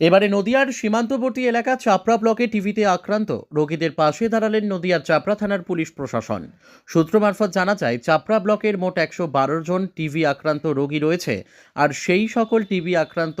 এবারে নদিয়ার সীমান্তবর্তী এলাকা চাপড়া ব্লকে টিভিতে আক্রান্ত রোগীদের পাশে দাঁড়ালেন নদিয়ার চাপড়া থানার পুলিশ প্রশাসন। সূত্র মারফত জানা যায়, চাপড়া ব্লকের মোট 112 জন টিভি আক্রান্ত রোগী রয়েছে। আর সেই সকল টিভি আক্রান্ত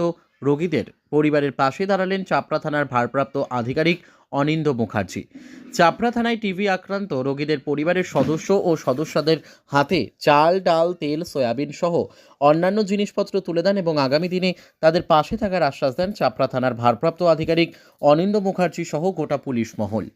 রোগীদের পরিবারের পাশে দাঁড়ালেন চাপড়া থানার ভারপ্রাপ্ত আধিকারিক অনিন্দ্য মুখার্জি। চাপড়া থানায় টিভি আক্রান্ত রোগীদের পরিবারের সদস্য ও সদস্যদের হাতে চাল, ডাল, তেল, সয়াবিন সহ অন্যান্য জিনিসপত্র তুলে দেন এবং আগামী দিনে তাদের পাশে থাকার আশ্বাস দেন চাপড়া থানার ভারপ্রাপ্ত আধিকারিক অনিন্দ্য মুখার্জি সহ গোটা পুলিশ মহল।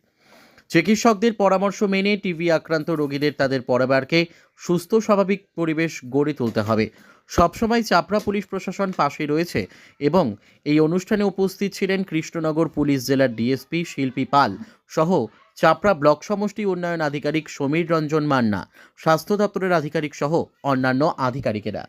চিকিৎসকদের পরামর্শ মেনে টিবি আক্রান্ত রোগীদের তাদের পরিবারকে সুস্থ স্বাভাবিক পরিবেশ গড়ে তুলতে হবে। সবসময় চাপড়া পুলিশ প্রশাসন পাশে রয়েছে এবং এই অনুষ্ঠানে উপস্থিত ছিলেন কৃষ্ণনগর পুলিশ জেলার ডিএসপি শিল্পী পাল সহ চাপড়া ব্লক সমষ্টি উন্নয়ন আধিকারিক সমীর রঞ্জন মান্না, স্বাস্থ্য দপ্তরের আধিকারিক সহ অন্যান্য আধিকারিকেরা।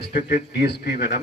Respected DSP madam,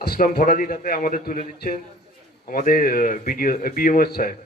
আসলাম ফরাজির হাতে আমাদের তুলে দিচ্ছেন আমাদের বিএমও সাহেব।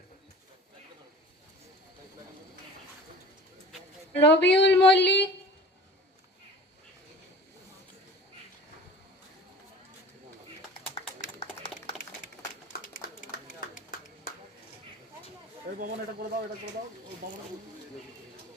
রবিউল মল্লিক,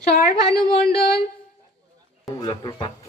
সরভানু মণ্ডল, ডক্টর পাত্র,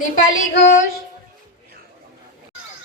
দীপালি ঘোষ।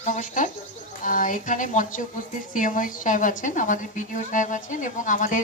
নমস্কার। এখানে মঞ্চে উপস্থিত সিএমও সাহেব আছেন, আমাদের বিডিও সাহেব আছেন এবং আমাদের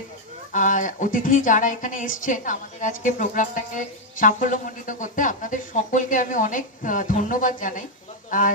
অতিথি যারা এখানে এসছেন আমাদের আজকে প্রোগ্রামটাকে সাফল্যমণ্ডিত করতে, আপনাদের সকলকে আমি অনেক ধন্যবাদ জানাই। আর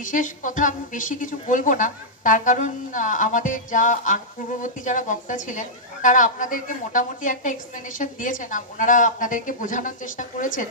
বিশেষ কথা আমি বেশি কিছু বলবো না, তার কারণ আমাদের যা পূর্ববর্তী যারা বক্তা ছিলেন তারা আপনাদেরকে মোটামুটি একটা এক্সপ্লেনেশন দিয়েছেন। ওনারা আপনাদেরকে বোঝানোর চেষ্টা করেছেন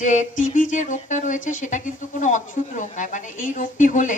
যে টিবি যে রোগটা রয়েছে সেটা কিন্তু কোনো অদ্ভুত রোগ নয়। মানে এই রোগটি হলে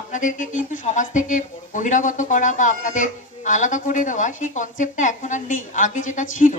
আপনাদেরকে কিন্তু সমাজ থেকে বহিরাগত করা বা আপনাদের আলাদা করে দেওয়া, সেই কনসেপ্টটা এখন আর নেই। আগে যেটা ছিল,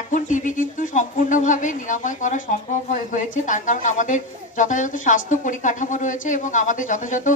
এখন টিবি কিন্তু সম্পূর্ণভাবে নিরাময় করা সম্ভব হয়েছে। তার কারণ আমাদের যথাযথ স্বাস্থ্য পরিকাঠামো রয়েছে এবং আমাদের যথাযথ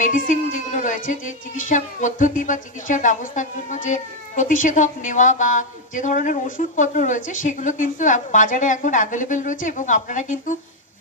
মেডিসিন যেগুলো রয়েছে, যে চিকিৎসা পদ্ধতি বা চিকিৎসার ব্যবস্থার জন্য যে প্রতিষেধক নেওয়া বা যে ধরনের ওষুধপত্র রয়েছে সেগুলো কিন্তু বাজারে এখন অ্যাভেলেবেল রয়েছে এবং আপনারা কিন্তু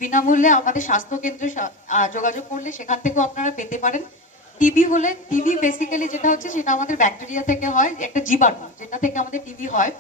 বিনামূল্যে আমাদের স্বাস্থ্য কেন্দ্রে যোগাযোগ করলে সেখান থেকেও আপনারা পেতে পারেন। টিবি হলে, টিবি বেসিক্যালি যেটা হচ্ছে সেটা আমাদের ব্যাকটেরিয়া থেকে হয়, একটা জীবাণু যেটা থেকে আমাদের টিবি হয়।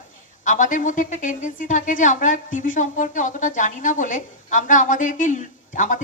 আমাদের মধ্যে একটা টেন্ডেন্সি থাকে যে আমরা টিবি সম্পর্কে অতটা জানি না বলে আমরা আমাদের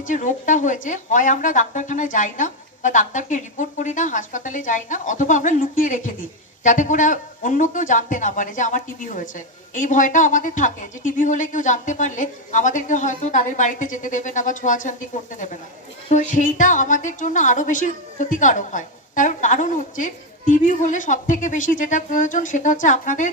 যে রোগটা হয়েছে হয় আমরা ডাক্তারখানায় যাই না বা ডাক্তারকে রিপোর্ট করি না, হাসপাতালে যাই না, অথবা আমরা লুকিয়ে রেখে দিই যাতে করে অন্য কেউ জানতে না পারে যে আমার টিবি হয়েছে। এই ভয়টা আমাদের থাকে যে টিবি হলে কেউ জানতে পারলে আমাদেরকে হয়তো তাদের বাড়িতে যেতে দেবে না বা ছোঁয়াছান্তি করতে দেবে না। তো সেইটা আমাদের জন্য আরো বেশি ক্ষতিকারক হয়। তার কারণ হচ্ছে টিবি হলে সব থেকে বেশি যেটা প্রয়োজন সেটা হচ্ছে আপনাদের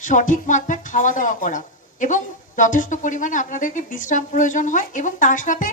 সঠিক মাত্রায় খাওয়া দাওয়া করা এবং যথেষ্ট পরিমাণে আপনাদেরকে বিশ্রাম প্রয়োজন হয় এবং তার সাথে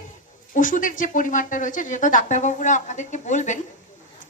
ওষুধের যে পরিমাণটা রয়েছে যেটা ডাক্তারবাবুরা আপনাদেরকে বলবেন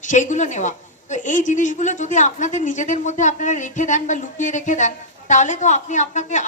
সেইগুলো নেওয়া। তো এই জিনিসগুলো যদি আপনাদের নিজেদের মধ্যে আপনারা রেখে দেন বা লুকিয়ে রেখে দেন, তাহলে তো আপনি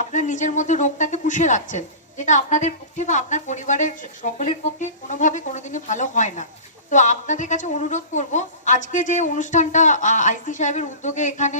আপনার নিজের মধ্যে রোগটাকে পুষে রাখছেন, যেটা আপনাদের পক্ষে বা আপনার পরিবারের সকলের পক্ষে কোনোভাবে কোনোদিনই ভালো হয় না। তো আপনাদের কাছে অনুরোধ করব, আজকে যে অনুষ্ঠানটা আইসি সাহেবের উদ্যোগে এখানে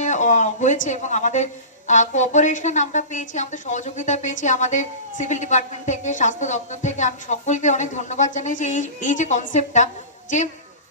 হয়েছে এবং আমাদের কোঅপারেশন আমরা পেয়েছি, আমাদের সহযোগিতা পেয়েছি আমাদের সিভিল ডিপার্টমেন্ট থেকে, স্বাস্থ্য দপ্তর থেকে, আমি সকলকে অনেক ধন্যবাদ জানাই যে এই যে কনসেপ্টটা, যে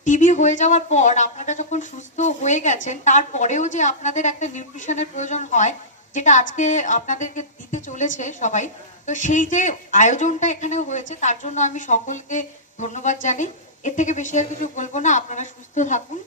টিবি হয়ে যাওয়ার পর আপনারা যখন সুস্থ হয়ে গেছেন তারপরেও যে আপনাদের একটা নিউট্রিশনের প্রয়োজন হয়, যেটা আজকে আপনাদেরকে দিতে চলেছে সবাই। তো সেই যে আয়োজনটা এখানে হয়েছে তার জন্য আমি সকলকে ধন্যবাদ জানাই। এর থেকে বেশি আর কিছু বলবো না। আপনারা সুস্থ থাকুন,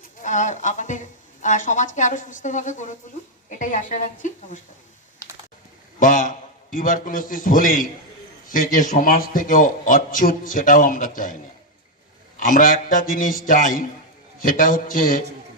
আমাদের সমাজকে আরো সুস্থভাবে গড়ে তুলুন, এটাই আশা রাখছি। নমস্কার। বা টিউবারকুলোসিস হলেই সে যে সমাজ থেকে অচ্যুত, সেটাও আমরা চাই না। আমরা একটা জিনিস চাই, সেটা হচ্ছে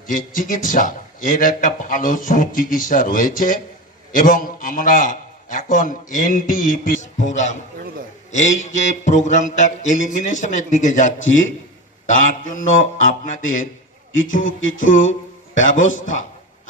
যে চিকিৎসা, এর একটা ভালো সুচিকিৎসা রয়েছে এবং আমরা এখন এনডিইপি প্রোগ্রাম, এই যে প্রোগ্রামটার এলিমিনেশনের দিকে যাচ্ছি, তার জন্য আপনাদের কিছু কিছু ব্যবস্থা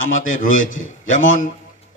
আমাদের রয়েছে। যেমন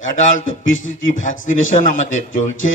অ্যাডাল্ট বিসিজি ভ্যাকসিনেশন আমাদের চলছে।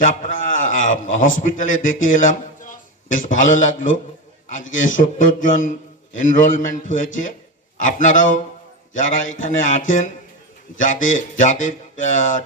চাপড়া হসপিটালে দেখে এলাম, বেশ ভালো লাগলো। আজকে 70 জন এনরোলমেন্ট হয়েছে। আপনারাও যারা এখানে আছেন, যাদের যাদের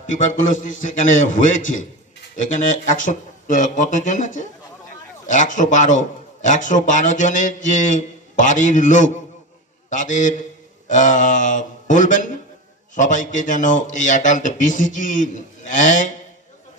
টিউবারকুলোসিস এখানে হয়েছে, এখানে 100 কতজন আছে, 112 জনের যে বাড়ির লোক, তাদের বলবেন সবাইকে যেন এই অ্যাডাল্ট বিসিজি নেয়,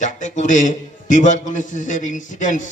যাতে করে টিউবারকুলোসিসের ইনসিডেন্স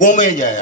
কমে যায়।